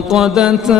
عقدة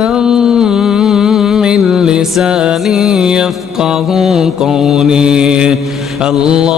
من لساني يفقهوا قولي. اللهم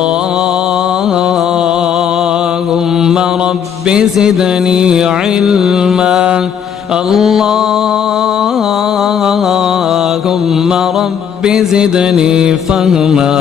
رب زدني علما. اللهم رب زدني فهما.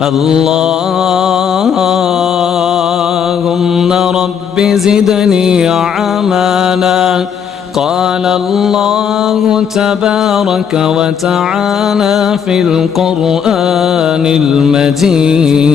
اللهم رب زدني عملا. قال الله تبارك وتعالى في القرآن المجيد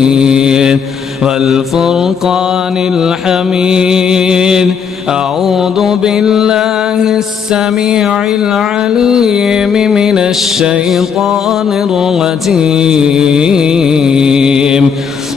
والفرقان الحميد: أعوذ بالله السميع العليم من الشيطان الرجيم.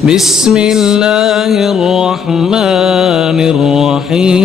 بسم الله الرحمن الرحيم.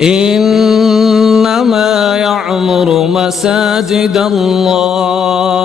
إنما يعمر مساجد الله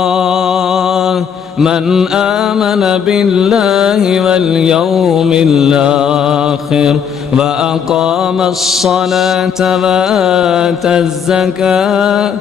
من آمن بالله واليوم الآخر وأقام الصلاة وآتى الزكاة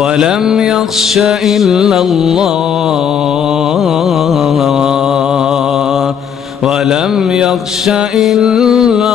ولم يخش إلا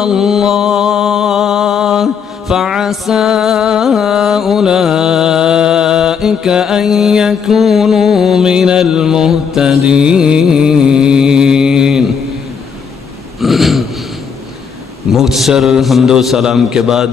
الله فعسى أولئك أن يكونوا من المهتدين. مختصر حمد و سلام کے بعد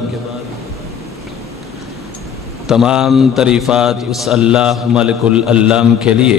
تمام تعریفات اس اللہ ملک العلام کے لیے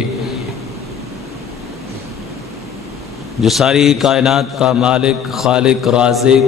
جو ساری کائنات کا مالک، خالق، رازق،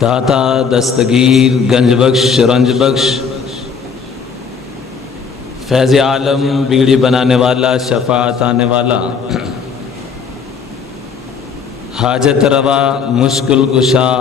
داتا، دستگیر، گنج بخش، رنج بخش، فیض عالم، بگڑی بنانے والا، شفاعت آنے والا، حاجت روا، مشکل کشا،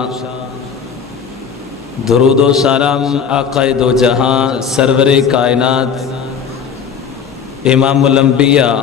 درود و سلام آقا دو جہاں، سرور کائنات، امام الانبیاء،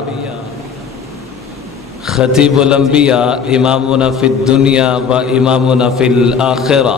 خطیب الانبیاء، امامنا فی الدنیا و امامنا فی الآخرہ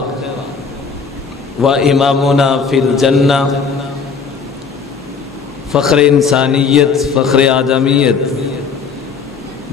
و امامنا فی الجنہ، فخر انسانیت، فخر آدمیت،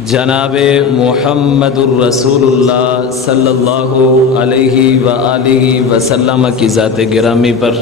جناب محمد الرسول اللہ صلی اللہ علیہ وآلہ وسلم کی ذات گرامی پر،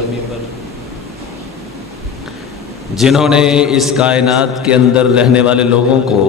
جنہوں نے اس کائنات کے اندر رہنے والے لوگوں کو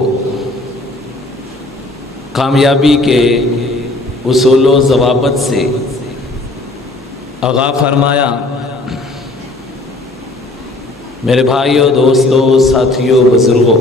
کامیابی کے اصول و ضوابط سے آگاہ فرمایا۔ میرے بھائیوں، دوستوں، ساتھیوں، بزرگوں،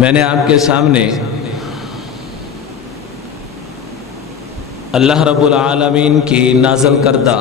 میں نے آپ کے سامنے اللہ رب العالمین کی نازل کردہ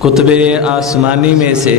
کتب آسمانی میں سے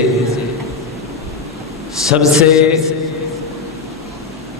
سب سے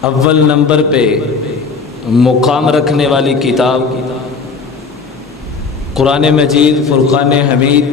اول نمبر پہ مقام رکھنے والی کتاب قرآن مجید فرقان حمید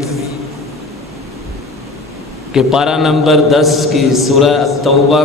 کہ پارہ نمبر 10 کی سورہ التوبہ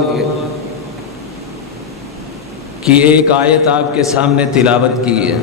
کی ایک آیت آپ کے سامنے تلاوت کی ہے،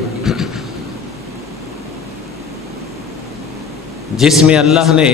جس میں اللہ نے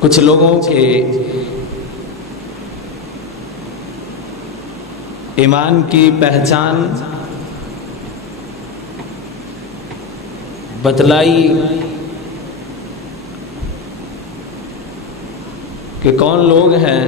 کچھ لوگوں کے ایمان کی پہچان بتلائی کہ کون لوگ ہیں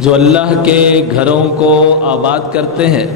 جو اللہ کے گھروں کو آباد کرتے ہیں،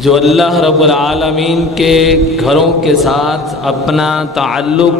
جو اللہ رب العالمین کے گھروں کے ساتھ اپنا تعلق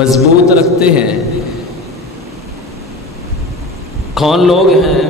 مضبوط رکھتے ہیں، کون لوگ ہیں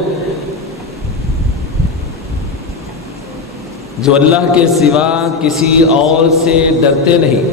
جو اللہ کے سوا کسی اور سے ڈرتے نہیں،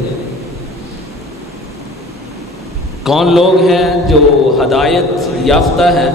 کون لوگ ہیں جو ہدایت یافتہ ہیں،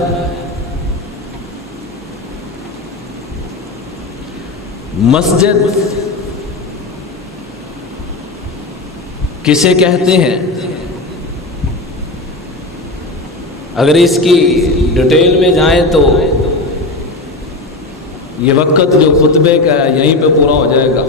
مسجد کسے کہتے ہیں؟ اگر اس کی ڈیٹیل میں جائیں تو یہ وقت جو خطبے کا ہے یہیں پہ پورا ہو جائے گا۔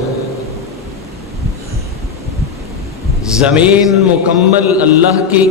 زمین مکمل اللہ کی،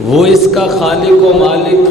وہ اس کا خالق و مالک،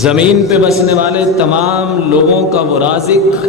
زمین پہ بسنے والے تمام لوگوں کا وہ رازق۔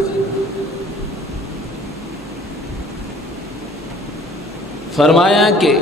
فرمایا کہ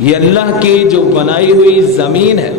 یہ اللہ کی جو بنائی ہوئی زمین ہے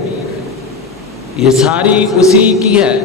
یہ ساری اسی کی ہے،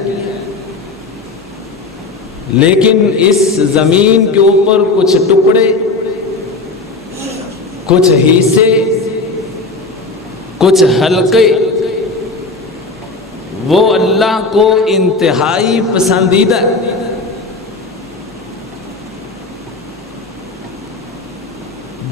لیکن اس زمین کے اوپر کچھ ٹکڑے، کچھ حصے، کچھ حلقے وہ اللہ کو انتہائی پسندیدہ ہے۔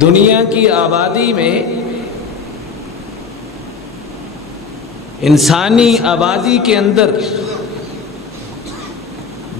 دنیا کی آبادی میں، انسانی آبادی کے اندر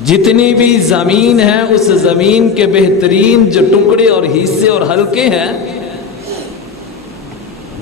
جتنی بھی زمین ہے اس زمین کے بہترین جو ٹکڑے اور حصے اور حلقے ہیں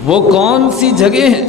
وہ کون سی جگہ ہیں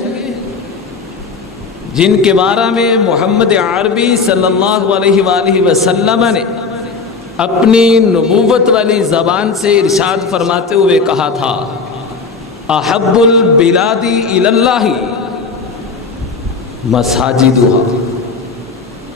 جن کے بارے میں محمد عربی صلی اللہ علیہ وآلہ وسلم نے اپنی نبوت والی زبان سے ارشاد فرماتے ہوئے کہا تھا، احب البلاد الی اللہ مساجدها،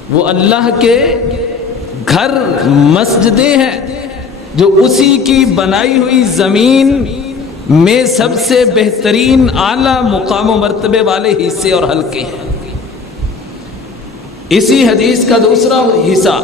وہ اللہ کے گھر مسجدیں ہیں جو اسی کی بنائی ہوئی زمین میں سب سے بہترین اعلیٰ مقام و مرتبے والے حصے اور حلقے ہیں۔ اسی حدیث کا دوسرا حصہ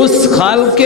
اس خالق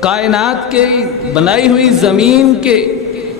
کائنات کے بنائی ہوئی زمین کے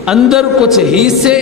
اندر کچھ حصے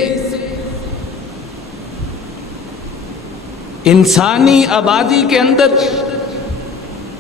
انسانی آبادی کے اندر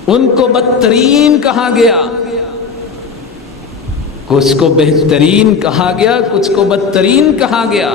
ان کو بدترین کہا گیا، کچھ کو بہترین کہا گیا، کچھ کو بدترین کہا گیا۔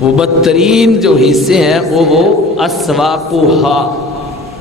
وہ بدترین جو حصے ہیں وہ اسواقھا،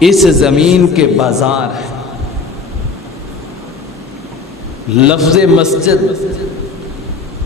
اس زمین کے بازار ہیں۔ لفظ مسجد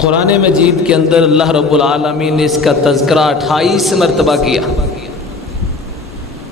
قرآن مجید کے اندر اللہ رب العالمین نے اس کا تذکرہ 28 مرتبہ کیا۔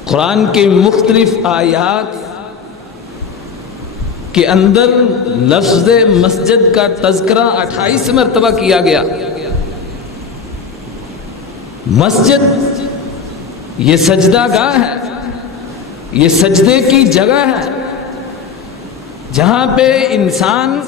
قرآن کے مختلف آیات کے اندر لفظ مسجد کا تذکرہ 28 مرتبہ کیا گیا۔ مسجد یہ سجدہ گاہ ہے، یہ سجدے کی جگہ ہے جہاں پہ انسان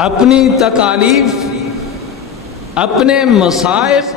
اپنی تکالیف، اپنے مصائب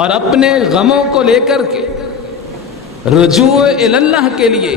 اور اپنے غموں کو لے کر کے رجوع الی اللہ کے لیے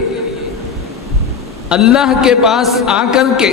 اللہ کے پاس آ کر کے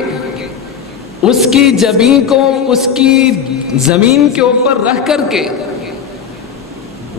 اس کی جبین کو اس کی زمین کے اوپر رکھ کر کے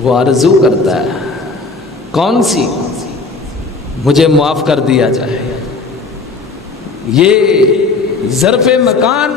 وہ آرزو کرتا ہے، کون سی؟ مجھے معاف کر دیا جائے۔ یہ ظرف مکان،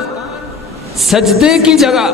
سجدے کی جگہ،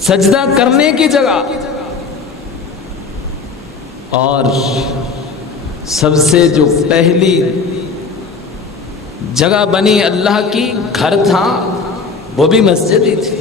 سجدہ کرنے کی جگہ، اور سب سے جو پہلی جگہ بنی اللہ کی گھر تھا وہ بھی مسجد ہی تھی۔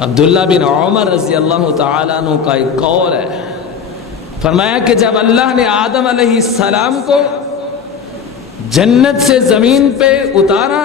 عبداللہ بن عمر رضی اللہ تعالیٰ عنہ کا ایک قول ہے، فرمایا کہ جب اللہ نے آدم علیہ السلام کو جنت سے زمین پہ اتارا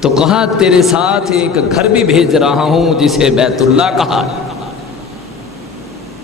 تو کہا تیرے ساتھ ایک گھر بھی بھیج رہا ہوں جسے بیت اللہ کہا۔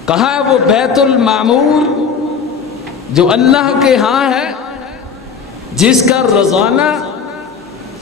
کہا وہ بیت المعمور جو اللہ کے ہاں ہے، جس کا روزانہ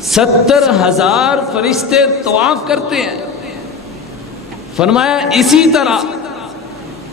70,000 فرشتے طواف کرتے ہیں۔ فرمایا اسی طرح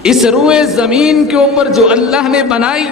اس روئے زمین کے اوپر جو اللہ نے بنائی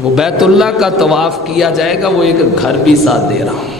وہ بیت اللہ کا طواف کیا جائے گا، وہ ایک گھر بھی ساتھ دے رہا ہوں۔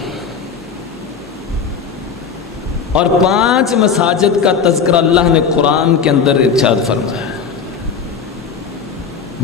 اور 5 مساجد کا تذکرہ اللہ نے قرآن کے اندر ارشاد فرمایا،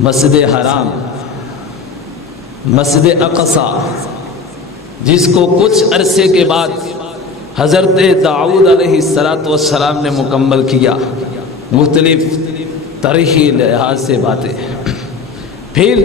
مسجد حرام، مسجد اقصی جس کو کچھ عرصے کے بعد حضرت داؤد علیہ السلام نے مکمل کیا، مختلف تاریخی لحاظ سے باتیں۔ پھر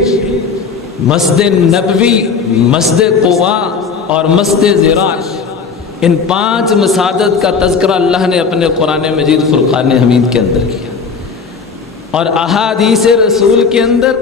مسجد نبوی، مسجد قباء اور مسجد ضرار، ان 5 مساجد کا تذکرہ اللہ نے اپنے قرآن مجید فرقان حمید کے اندر کیا، اور احادیث رسول کے اندر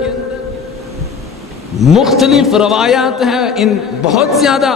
مختلف روایات ہیں، ان بہت زیادہ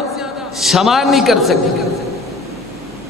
شمار نہیں کر سکتے،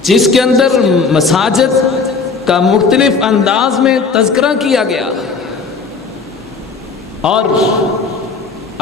جس کے اندر مساجد کا مختلف انداز میں تذکرہ کیا گیا۔ اور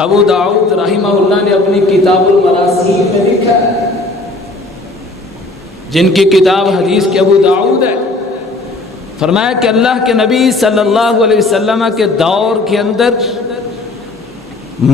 ابو داؤد رحمہ اللہ نے اپنی کتاب المراسیل میں لکھا ہے، جن کی کتاب حدیث کے ابو داؤد ہے، فرمایا کہ اللہ کے نبی صلی اللہ علیہ وسلم کے دور کے اندر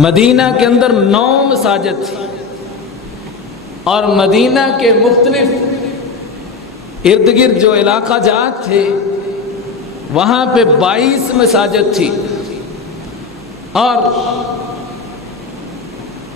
مدینہ کے اندر 9 مساجد تھی، اور مدینہ کے مختلف ارد گرد جو علاقہ جات تھے وہاں پہ 22 مساجد تھی، اور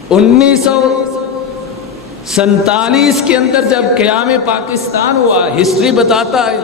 1947 کے اندر جب قیام پاکستان ہوا، ہسٹری بتاتا ہے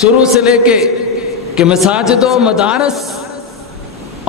شروع سے لے کے کہ مساجد و مدارس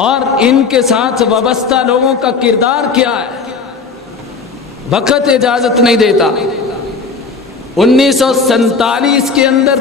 اور ان کے ساتھ وابستہ لوگوں کا کردار کیا ہے، وقت اجازت نہیں دیتا۔ 1947 کے اندر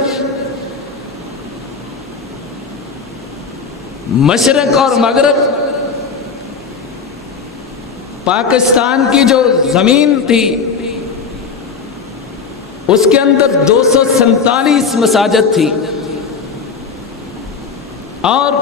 مشرق اور مغرب پاکستان کی جو زمین تھی اس کے اندر 247 مساجد تھی، اور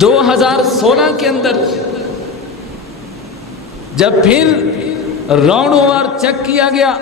2016 کے اندر جب پھر راؤنڈ اوور چیک کیا گیا،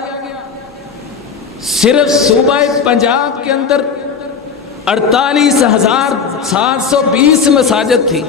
صرف صوبہ پنجاب کے اندر 48,720 مساجد تھی،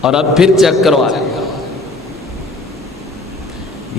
اور اب پھر چیک کروا رہے ہیں۔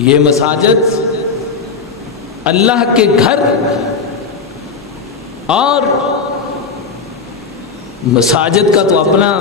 یہ مساجد اللہ کے گھر اور مساجد کا تو اپنا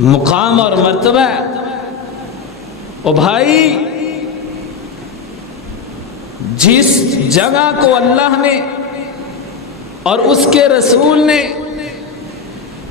مقام اور مرتبہ ہے۔ او بھائی، جس جگہ کو اللہ نے اور اس کے رسول نے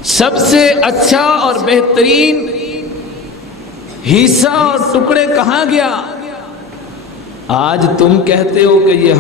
سب سے اچھا اور بہترین حصہ اور ٹکڑے کہاں گیا، آج تم کہتے ہو کہ یہ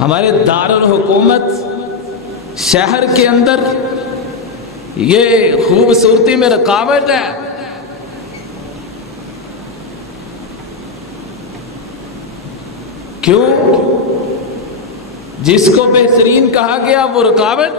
ہمارے دارالحکومت شہر کے اندر یہ خوبصورتی میں رکاوٹ ہے۔ کیوں؟ جس کو بہترین کہا گیا وہ رکاوٹ،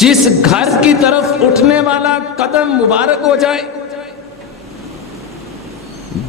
جس گھر کی طرف اٹھنے والا قدم مبارک ہو جائے،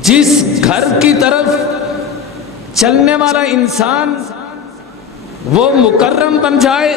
جس گھر کی طرف چلنے والا انسان وہ مکرم بن جائے،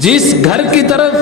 جس گھر کی طرف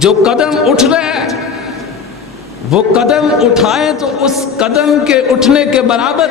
جو قدم اٹھ رہا ہے وہ قدم اٹھائے تو اس قدم کے اٹھنے کے برابر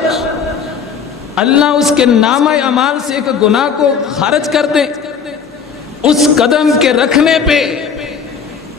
اللہ اس کے نامہ اعمال سے ایک گناہ کو خارج کر دے، اس قدم کے رکھنے پہ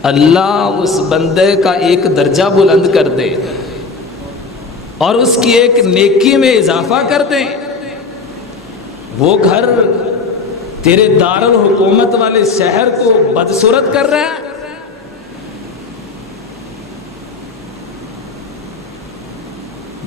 اللہ اس بندے کا ایک درجہ بلند کر دے اور اس کی ایک نیکی میں اضافہ کر دے۔ وہ گھر تیرے دارالحکومت والے شہر کو بدصورت کر رہا ہے۔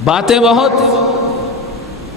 باتیں بہت،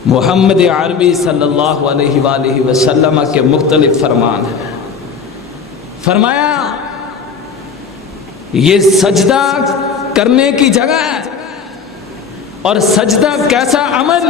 محمد عربی صلی اللہ علیہ وآلہ وسلم کے مختلف فرمان ہیں۔ فرمایا یہ سجدہ کرنے کی جگہ ہے، اور سجدہ کیسا عمل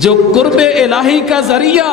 جو قرب الہی کا ذریعہ۔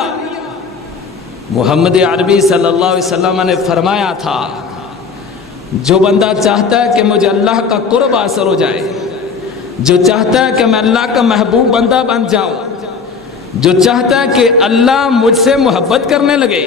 محمد عربی صلی اللہ علیہ وسلم نے فرمایا تھا جو بندہ چاہتا ہے کہ مجھے اللہ کا قرب حاصل ہو جائے، جو چاہتا ہے کہ میں اللہ کا محبوب بندہ بن جاؤں، جو چاہتا ہے کہ اللہ مجھ سے محبت کرنے لگے،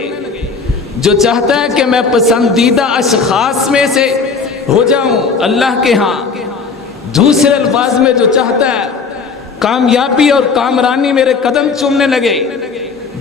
جو چاہتا ہے کہ میں پسندیدہ اشخاص میں سے ہو جاؤں اللہ کے ہاں، دوسرے الفاظ میں جو چاہتا ہے کامیابی اور کامرانی میرے قدم چومنے لگے،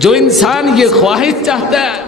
جو انسان یہ خواہش چاہتا ہے،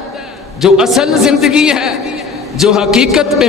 جو اصل زندگی ہے، جو حقیقت پہ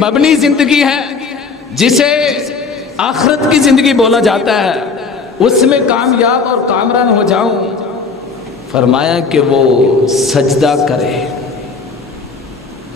مبنی زندگی ہے، جسے آخرت کی زندگی بولا جاتا ہے، اس میں کامیاب اور کامران ہو جاؤں، فرمایا کہ وہ سجدہ کرے.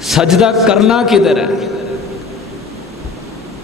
سجدہ کرنا کدھر ہے؟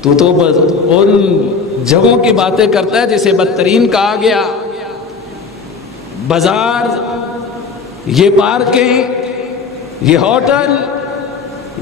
تو بس ان جگہوں کی باتیں کرتا ہے جسے بدترین کہا گیا. بازار، یہ پارکیں، یہ ہوٹل،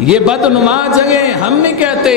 یہ بدنما جگہیں ہم نہیں کہتے،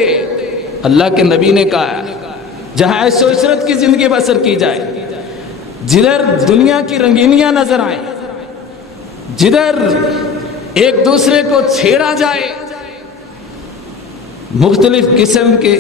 اللہ کے نبی نے کہا ہے جہاں عیش و عشرت کی زندگی بسر کی جائے، جدھر دنیا کی رنگینیاں نظر آئیں، جدھر ایک دوسرے کو چھیڑا جائے، مختلف قسم کے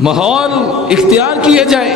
ماحول اختیار کیے جائے،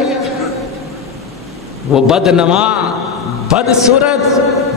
وہ بدنما، بدصورت،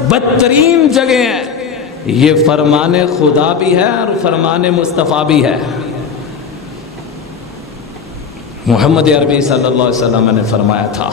بدترین جگہ ہیں. یہ فرمان خدا بھی ہے اور فرمان مصطفیٰ بھی ہے. محمد عربی صلی اللہ علیہ وسلم نے فرمایا تھا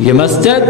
یہ مسجد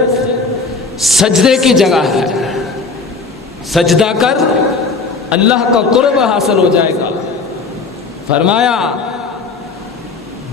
سجدے کی جگہ ہے، سجدہ کر اللہ کا قرب حاصل ہو جائے گا. فرمایا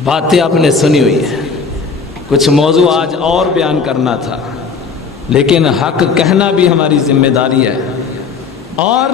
باتیں آپ نے سنی ہوئی ہیں، کچھ موضوع آج اور بیان کرنا تھا، لیکن حق کہنا بھی ہماری ذمہ داری ہے، اور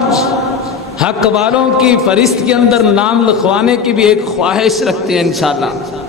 حق والوں کی فہرست کے اندر نام لکھوانے کی بھی ایک خواہش رکھتے ہیں. انشاءاللہ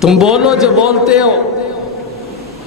تم بولو جو بولتے ہو،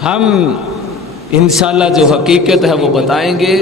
ہم انشاءاللہ جو حقیقت ہے وہ بتائیں گے،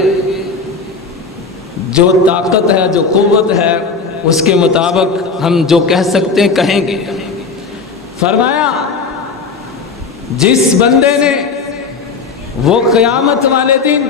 جو طاقت ہے، جو قوت ہے، اس کے مطابق ہم جو کہہ سکتے ہیں کہیں گے. فرمایا جس بندے نے وہ قیامت والے دن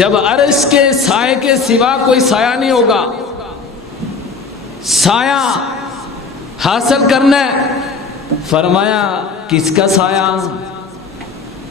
جب عرش کے سائے کے سوا کوئی سایہ نہیں ہوگا، سایہ حاصل کرنا ہے. فرمایا کس کا سایہ؟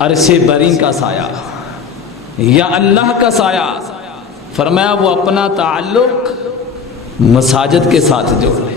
عرش بری کا سایہ یا اللہ کا سایہ. فرمایا وہ اپنا تعلق مساجد کے ساتھ جوڑے.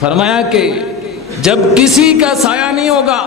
فرمایا کہ جب کسی کا سایہ نہیں ہوگا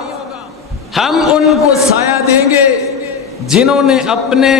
ہم ان کو سایہ دیں گے جنہوں نے اپنے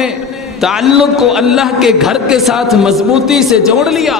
تعلق کو اللہ کے گھر کے ساتھ مضبوطی سے جوڑ لیا.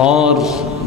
اور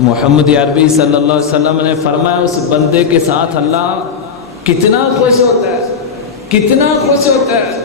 محمد عربی صلی اللہ علیہ وسلم نے فرمایا اس بندے کے ساتھ اللہ کتنا خوش ہوتا ہے، کتنا خوش ہوتا ہے.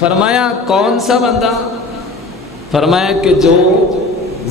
فرمایا کون سا بندہ؟ فرمایا کہ جو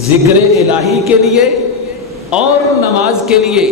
ذکر الہی کے لیے اور نماز کے لیے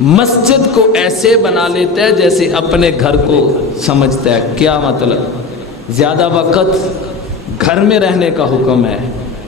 مسجد کو ایسے بنا لیتا ہے جیسے اپنے گھر کو سمجھتا ہے. کیا مطلب؟ زیادہ وقت گھر میں رہنے کا حکم ہے.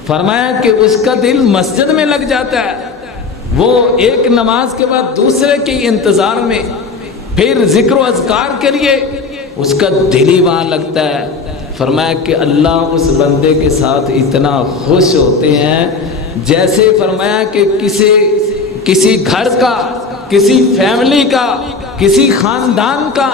فرمایا کہ اس کا دل مسجد میں لگ جاتا ہے، وہ ایک نماز کے بعد دوسرے کے انتظار میں، پھر ذکر و اذکار کے لیے اس کا دل ہی وہاں لگتا ہے. فرمایا کہ اللہ اس بندے کے ساتھ اتنا خوش ہوتے ہیں جیسے فرمایا کہ کسی گھر کا، کسی فیملی کا، کسی خاندان کا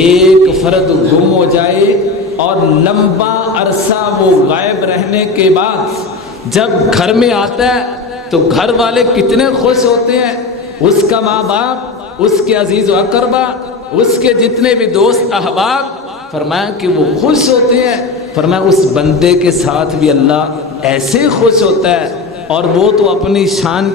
ایک فرد گم ہو جائے اور لمبا عرصہ وہ غائب رہنے کے بعد جب گھر میں آتا ہے تو گھر والے کتنے خوش ہوتے ہیں. اس کا ماں باپ، اس کے عزیز و اقربا، اس کے جتنے بھی دوست احباب، فرمایا کہ وہ خوش ہوتے ہیں. فرمایا اس بندے کے ساتھ بھی اللہ ایسے خوش ہوتا ہے، اور وہ تو اپنی شان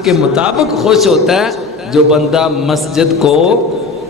کے مطابق خوش ہوتا ہے جو بندہ مسجد کو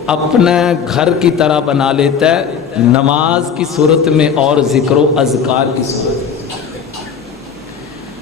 اپنا گھر کی طرح بنا لیتا ہے، نماز کی صورت میں اور ذکر و اذکار کی صورت میں.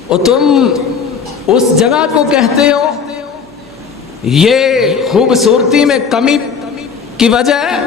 اور تم اس جگہ کو کہتے ہو یہ خوبصورتی میں کمی کی وجہ ہے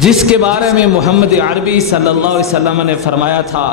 جس کے بارے میں محمد عربی صلی اللہ علیہ وسلم نے فرمایا تھا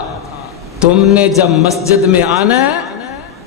تم نے جب مسجد میں آنا ہے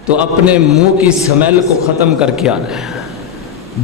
تو اپنے منہ کی سمیل کو ختم کر کے آنا ہے.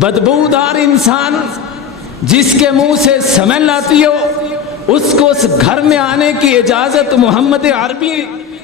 بدبودار انسان جس کے منہ سے سمیل آتی ہو اس کو اس گھر میں آنے کی اجازت محمد عربی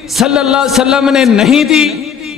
صلی اللہ علیہ وسلم نے نہیں دی،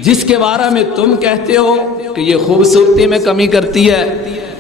جس کے بارے میں تم کہتے ہو کہ یہ خوبصورتی میں کمی کرتی ہے،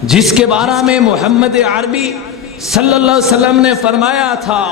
جس کے بارے میں محمد عربی صلی اللہ علیہ وسلم نے فرمایا تھا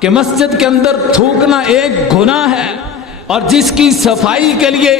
کہ مسجد کے اندر تھوکنا ایک گناہ ہے، اور جس کی صفائی کے لیے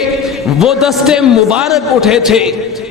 وہ دستے مبارک اٹھے تھے،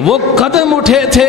وہ قدم اٹھے تھے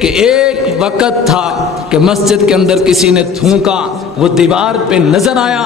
کہ ایک وقت تھا کہ مسجد کے اندر کسی نے تھوکا، وہ دیوار پہ نظر آیا،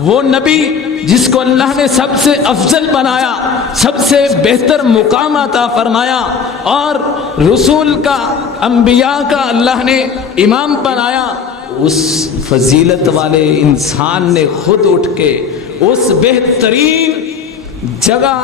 وہ نبی جس کو اللہ نے سب سے افضل بنایا، سب سے بہتر مقام عطا فرمایا، اور رسول کا، انبیاء کا اللہ نے امام بنایا، اس فضیلت والے انسان نے خود اٹھ کے اس بہترین جگہ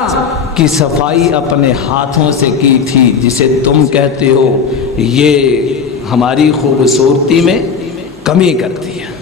کی صفائی اپنے ہاتھوں سے کی تھی، جسے تم کہتے ہو یہ ہماری خوبصورتی میں کمی کرتی ہے۔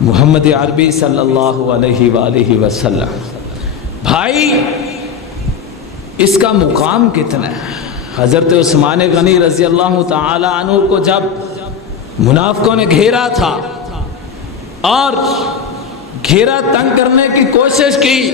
محمد عربی صلی اللہ علیہ وآلہ وسلم، بھائی اس کا مقام کتنا ہے۔ حضرت عثمان غنی رضی اللہ تعالی عنہ کو جب منافقوں نے گھیرا تھا اور گھیرا تنگ کرنے کی کوشش کی،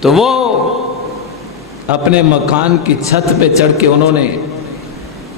تو وہ اپنے مکان کی چھت پہ چڑھ کے انہوں نے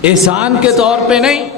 احسان کے طور پہ نہیں،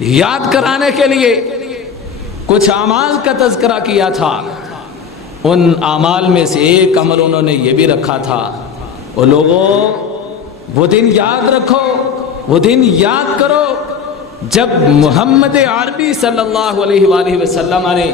یاد کرانے کے لیے کچھ اعمال کا تذکرہ کیا تھا۔ ان اعمال میں سے ایک عمل انہوں نے یہ بھی رکھا تھا، وہ لوگوں وہ دن یاد رکھو، وہ دن یاد کرو جب محمد عربی صلی اللہ علیہ وآلہ وسلم نے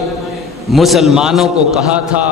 مسلمانوں کو کہا تھا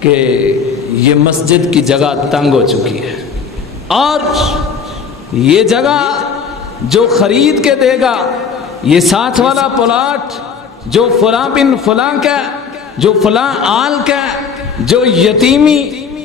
کہ یہ مسجد کی جگہ تنگ ہو چکی ہے، اور یہ جگہ جو خرید کے دے گا، یہ ساتھ والا پلاٹ جو فلاں بن فلاں کا، جو فلاں آل کا، جو یتیمی،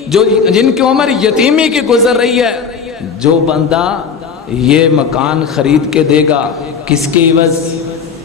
جو جن کی عمر یتیمی کی گزر رہی ہے، جو بندہ یہ مکان خرید کے دے گا، کس کے عوض؟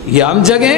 یہ عام جگہ،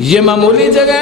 یہ معمولی جگہ،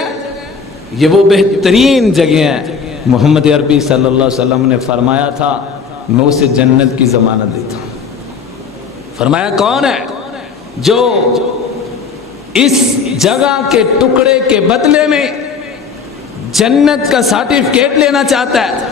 یہ وہ بہترین جگہ ہیں۔ محمد عربی صلی اللہ علیہ وسلم نے فرمایا تھا میں اسے جنت کی ضمانت دیتا ہوں۔ فرمایا کون ہے جو اس جگہ کے ٹکڑے کے بدلے میں جنت کا سرٹیفکیٹ لینا چاہتا ہے؟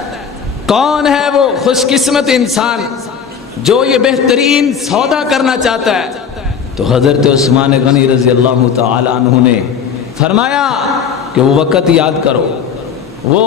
کون ہے وہ خوش قسمت انسان جو یہ بہترین سودا کرنا چاہتا ہے؟ تو حضرت عثمان غنی رضی اللہ تعالی عنہ نے فرمایا کہ وہ وقت یاد کرو، وہ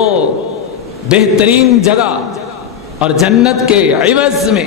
بہترین جگہ اور جنت کے عوض میں،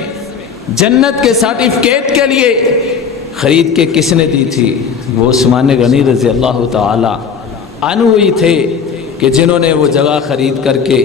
جنت کے سرٹیفکیٹ کے لیے خرید کے کس نے دی تھی؟ وہ عثمان غنی رضی اللہ تعالی عنہ ہی تھے کہ جنہوں نے وہ جگہ خرید کر کے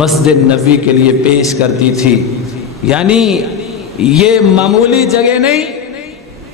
مسجد نبوی کے لیے پیش کر دی تھی۔ یعنی یہ معمولی جگہ نہیں،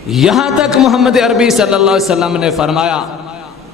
یہاں تک محمد عربی صلی اللہ علیہ وسلم نے فرمایا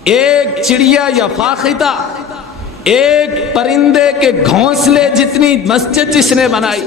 ایک چڑیا یا فاختہ، ایک پرندے کے گھونسلے جتنی مسجد جس نے بنائی،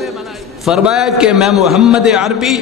فرمایا کہ میں محمد عربی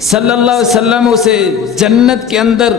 صلی اللہ علیہ وسلم اسے جنت کے اندر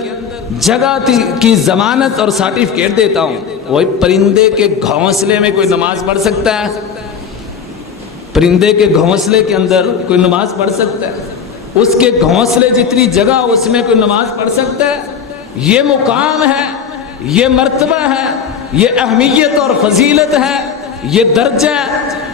جگہ کی ضمانت اور سرٹیفکیٹ دیتا ہوں۔ وہی پرندے کے گھونسلے میں کوئی نماز پڑھ سکتا ہے؟ پرندے کے گھونسلے کے اندر کوئی نماز پڑھ سکتا ہے؟ اس کے گھونسلے جتنی جگہ اس میں کوئی نماز پڑھ سکتا ہے؟ یہ مقام ہے، یہ مرتبہ ہے، یہ اہمیت اور فضیلت ہے، یہ درجہ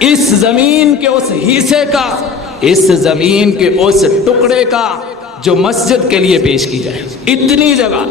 اس زمین کے اس حصے کا، اس زمین کے اس ٹکڑے کا جو مسجد کے لیے پیش کی جائے۔ اتنی جگہ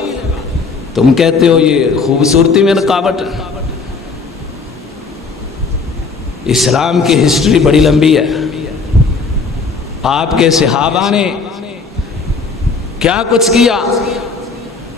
تم کہتے ہو یہ خوبصورتی میں رکاوٹ ہے۔ اسلام کی ہسٹری بڑی لمبی ہے، آپ کے صحابہ نے کیا کچھ کیا،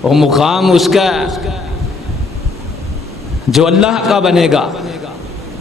وہ مقام اس کا جو اللہ کا بنے گا،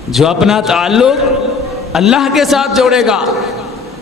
جو اپنا تعلق اللہ کے ساتھ جوڑے گا،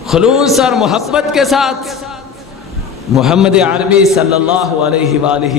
خلوص اور محبت کے ساتھ۔ محمد عربی صلی اللہ علیہ وآلہ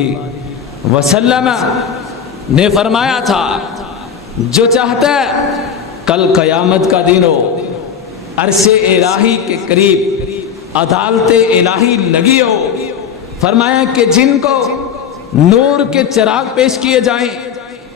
وسلم نے فرمایا تھا جو چاہتا ہے کل قیامت کا دن ہو، عرش الہی کے قریب عدالت الہی لگی ہو، فرمایا کہ جن کو نور کے چراغ پیش کیے جائیں،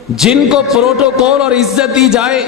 جن کو پروٹوکول اور عزت دی جائے،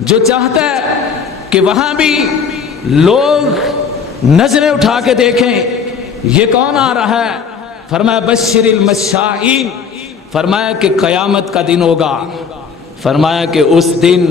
جو چاہتا ہے کہ وہاں بھی لوگ نظریں اٹھا کے دیکھیں یہ کون آ رہا ہے، فرمایا بشر المشائین، فرمایا کہ قیامت کا دن ہوگا، فرمایا کہ اس دن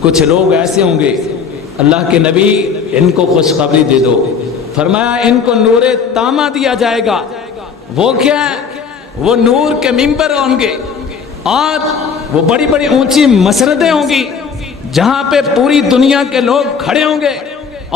کچھ لوگ ایسے ہوں گے، اللہ کے نبی ان کو خوشخبری دے دو، فرمایا ان کو نور تامہ دیا جائے گا۔ وہ کیا ہے؟ وہ نور کے ممبر ہوں گے، اور وہ بڑی بڑی اونچی مسندیں ہوں گی جہاں پہ پوری دنیا کے لوگ کھڑے ہوں گے،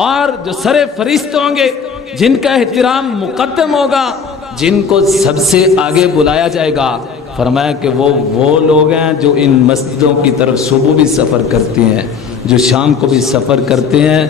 اور جو سر فرشت ہوں گے جن کا احترام مقدم ہوگا، جن کو سب سے آگے بلایا جائے گا۔ فرمایا کہ وہ لوگ ہیں جو ان مسجدوں کی طرف صبح بھی سفر کرتے ہیں، جو شام کو بھی سفر کرتے ہیں۔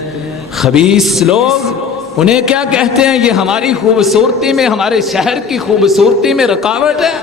خبیث لوگ انہیں کیا کہتے ہیں؟ یہ ہماری خوبصورتی میں، ہمارے شہر کی خوبصورتی میں رکاوٹ ہے۔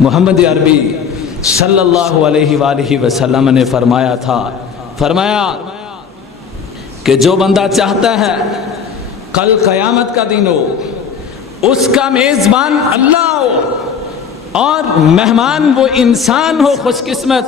محمد عربی صلی اللہ علیہ وآلہ وسلم نے فرمایا تھا، فرمایا کہ جو بندہ چاہتا ہے کل قیامت کا دن ہو، اس کا میزبان اللہ ہو اور مہمان وہ انسان ہو خوش قسمت،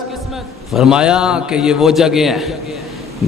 فرمایا کہ یہ وہ جگہ ہیں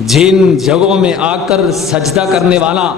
جن جگہوں میں آ کر سجدہ کرنے والا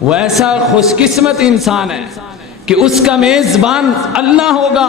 وہ ایسا خوش قسمت انسان ہے کہ اس کا میزبان اللہ ہوگا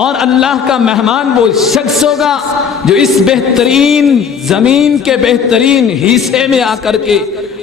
اور اللہ کا مہمان وہ شخص ہوگا جو اس بہترین زمین کے بہترین حصے میں آ کر کے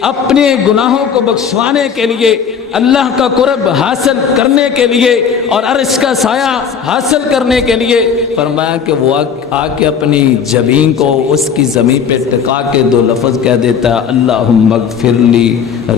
اپنے گناہوں کو بخشوانے کے لیے، اللہ کا قرب حاصل کرنے کے لیے اور عرش کا سایہ حاصل کرنے کے لیے، فرمایا کہ وہ آ کے اپنی جبین کو اس کی زمین پہ ٹکا کے دو لفظ کہہ دیتا ہے، اللہم اغفر لی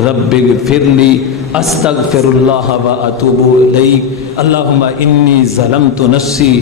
رب اغفر لی استغفر اللہ و اتوب الیک، اللہم انی ظلمت نفسی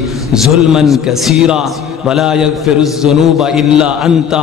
ظلما کثیرا ولا یغفر الذنوب الا انت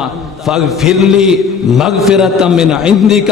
فاغفر لی مغفرۃ من عندک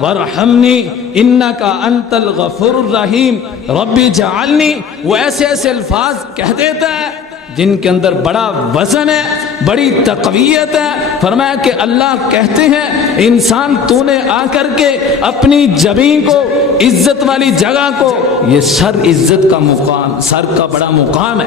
وارحمنی انک انت الغفور الرحیم رب اجعلنی۔ وہ ایسے ایسے الفاظ کہہ دیتا ہے جن کے اندر بڑا وزن ہے، بڑی تقویت ہے۔ فرمایا کہ اللہ کہتے ہیں انسان تو نے آ کر کے اپنی جبین کو، عزت والی جگہ کو، یہ سر عزت کا مقام، سر کا بڑا مقام ہے،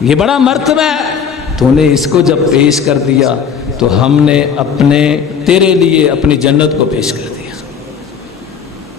یہ بڑا مرتبہ ہے، تو نے اس کو جب پیش کر دیا تو ہم نے تیرے لیے اپنی جنت کو پیش کر دیا۔